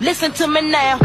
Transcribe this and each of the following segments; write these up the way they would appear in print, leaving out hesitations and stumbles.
Listen to me now.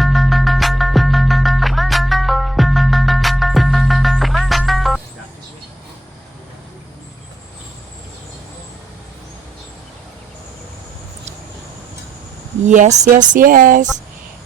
Yes.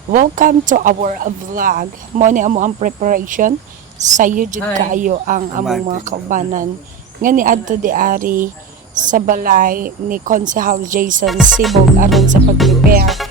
Welcome to our vlog. Mo ni amo ang preparation. Sayo jud kaayo ang among mga kaubanan. Nga ni adto di ari sa balay ni Konsehal Jason Sibog aron sa pag-prepare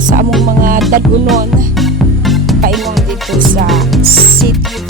sa among mga dagunon paingon dito sa CTV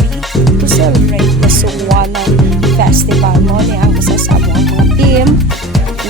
to celebrate the Sungwanan Festival. Mo ni ang isa sa among mga team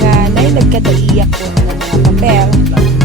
nga nay nagkadaiyak ko ng mga papel.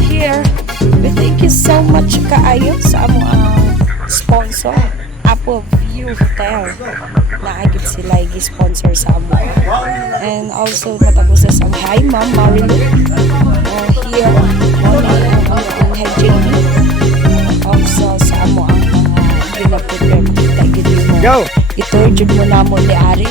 Here, we thank you so much kaayo sa among sponsor, Apple View Hotel. Naagit sila i-sponsor sa amo. And also, matagos sa hi, Ma'am Marilyn. Here, morning ang head JD. Also, sa amo ang mga ginaprepare. Makita gini mo. Iturjud mo na mo ni Ari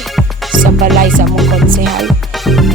sa balay sa among konsehal.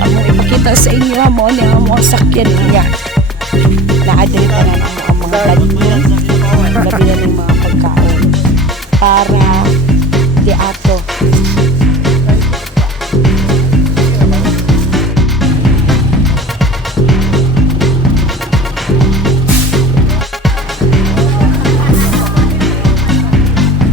Among ipakita sa inyo mo ni among sakyan niya. Na-adre pa na ang mga dalihin. Labi na ng mga pagkaon. Para di ato.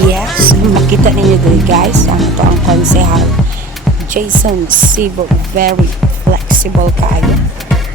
Yes, makita ninyo doon guys, ang ito ang konsehal Jason Sibog, very flexible kaayo.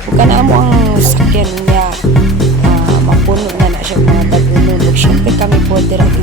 Kung na mo ang sakyan niya, mapuno na siya mga dagunon. Siyempre kami po direct